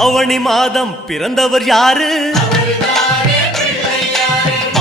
ஆவணி மாதம் பிறந்தவர் யாரு?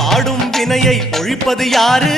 ஆடும் வினையை ஒழிப்பது யாரு?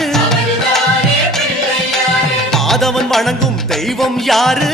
ஆதவன் வணங்கும் தெய்வம் யாரு?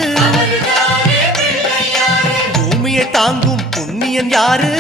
பூமியை தாங்கும் புண்ணியன் யாரு?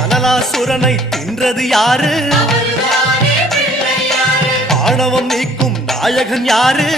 அனலாசுரனை தின்றது யாரு? ஆணவம் நீக்கும் நாயகன் யாரு?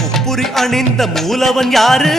முப்புரி அணிந்த மூலவன் யாரு?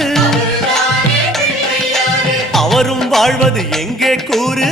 அவரும் வாழ்வது எங்கே கூறு?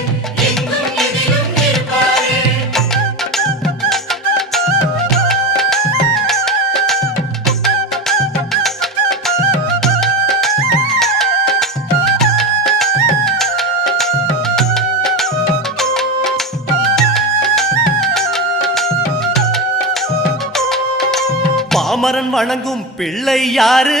பாமரன் வணங்கும் பிள்ளை யாரு?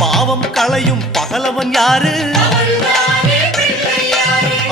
பாவம் களையும் பகலவன் யாரு?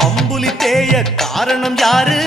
அம்புலி தேய காரணம் யாரு?